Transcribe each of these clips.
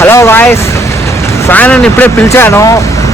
Hello guys, fan ఇప్పుడే పిలిచాను,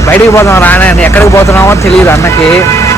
బయటికి పోతున్నాం రానని. ఎక్కడికి పోతున్నామో తెలియదు అన్నకి.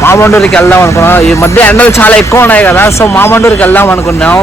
మామండూరికి వెళ్దాం అనుకున్నాం. ఈ మధ్య ఎండలు చాలా ఎక్కువ ఉన్నాయి కదా, సో మామండూరికి వెళ్దాం అనుకున్నాం.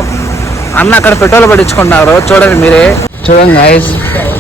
అన్న అక్కడ పెట్రోల్ పట్టించుకున్నారు, చూడండి మీరే. చూడండి గాయ్స్,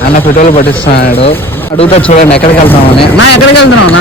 అన్న పెట్రోల్ పట్టిస్తున్నాడు. అడుగుతా చూడండి ఎక్కడికి వెళ్తామని. నా ఎక్కడికి వెళ్తున్నావు అన్న?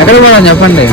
ఎక్కడికి పోదాం చెప్పండి.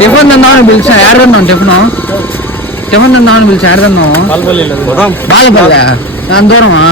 టిఫిన్ తిందామని పిలిచా. ఏడు తిన్నాం టిఫిన్ తిందామని పిలిచా. ఏడు తిన్నాము? బాలపల్లి. దాని దూరమా?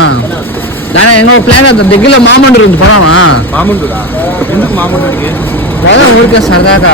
దాని ఇంకో ప్లాన్ అవుతుంది. దగ్గరలో మామండూరు ఉంది, పోదామా? పోదాం ఊరికే సరదాకా.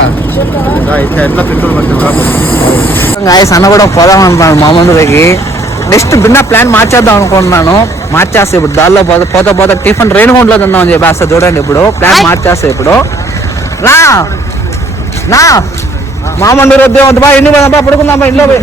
గాయస్ అన్న కూడా పోదాం అనుకున్నాను మామండూరికి. నెక్స్ట్ భిన్న ప్లాన్ మార్చేద్దాం అనుకుంటున్నాను. మార్చేస్తే ఇప్పుడు దానిలో పోతా టిఫిన్ రేణుగుంటలో తిందాం అని చెప్పేస్తా. చూడండి ఇప్పుడు ప్లాన్ మార్చేస్తా. ఇప్పుడు నా మామండూరు వద్దే వద్దు బా, ఇంటికి పోదాం బా, పడుకుందాం బా, ఇంట్లో పోయి.